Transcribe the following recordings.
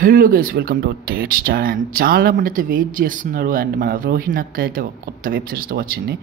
Hello guys, welcome to Tate star. And చాలామంది అయితే wait చేస్తున్నారు. అండ్ మన రోహిణి అక్క అయితే ఒక కొత్త వెబ్ సిరీస్తో వచ్చింది.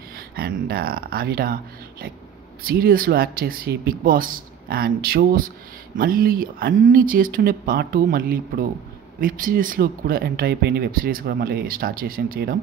అండ్ ఆవిడ లైక్ సీరియల్స్లో యాక్ట్ చేసి బిగ్ బాస్ అండ్ షోస్ మళ్ళీ అన్నీ చేస్తుండే పాటు మళ్ళీ ఇప్పుడు వెబ్ సిరీస్లో కూడా ఎంటర్ అయిపోయింది. వెబ్ సిరీస్ కూడా మళ్ళీ స్టార్ట్ చేసి చేయడం.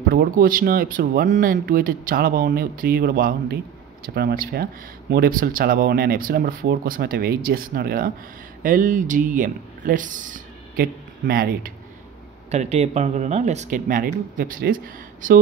ఇప్పటి వరకు వచ్చిన ఎపిసోడ్ 1 and 2 అయితే చాలా బాగున్నాయి. 3 కూడా బాగుంది, చెప్పడం మర్చిపోయా. 3 ఎపిసోడ్లు చాలా బాగున్నాయి. అండ్ ఎపిసోడ్ నెంబర్ 4 కోసం అయితే వెయిట్ చేస్తున్నాడు కదా. LGM let's get married, correct చెప్పనుకుంటున్నా. Let's get married web series. So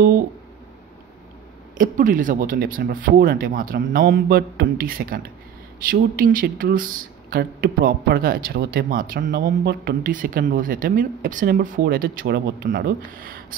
ఎప్పుడు రిలీజ్ అవబోతుంది ఎపిసోడ్ నెంబర్ 4 అంటే మాత్రం November 22. షూటింగ్ షెడ్యూల్స్ కరెక్ట్ ప్రాపర్గా చదివితే మాత్రం November 22 రోజు అయితే మీరు ఎపిసోడ్ నెంబర్ 4 అయితే చూడబోతున్నాడు.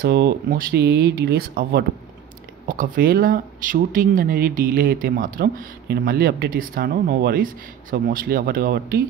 సో మోస్ట్లీ ఏ డిలేస్ అవ్వదు. ఒకవేళ షూటింగ్ అనేది డిలే అయితే మాత్రం నేను మళ్ళీ అప్డేట్ ఇస్తాను, నో వరీస్. సో మోస్ట్లీ అవ్వదు కాబట్టి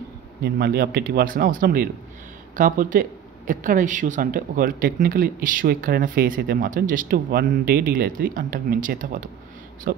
నేను మళ్ళీ అప్డేట్ ఇవ్వాల్సిన అవసరం లేదు. కాకపోతే ఎక్కడ ఇష్యూస్ అంటే ఒకవేళ టెక్నికల్ ఇష్యూ ఎక్కడైనా ఫేస్ అయితే మాత్రం జస్ట్ 1 day డిలే అవుతుంది, అంతకు మించి అయితే అవ్వదు. సో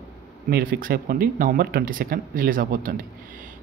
మీరు ఫిక్స్ అయిపోండి, November 22 రిలీజ్ అవబోతుంది.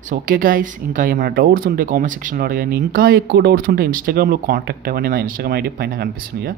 సో ఓకే గాయస్, ఇంకా ఏమైనా డౌట్స్ ఉంటే కామెంట్ సెక్షన్లో అడగండి. ఇంకా ఎక్కువ డౌట్స్ ఉంటే ఇన్స్టాగ్రామ్లో కాంటాక్ట్ అవ్వండి. నా ఇన్స్టాగ్రామ్ ఐడి పైన కనిపిస్తుంది కదా,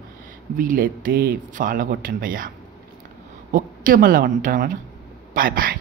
వీలైతే ఫాలో కొట్టండి భయ్యా. ఓకే, మళ్ళీ ఉంటాను. Bye bye.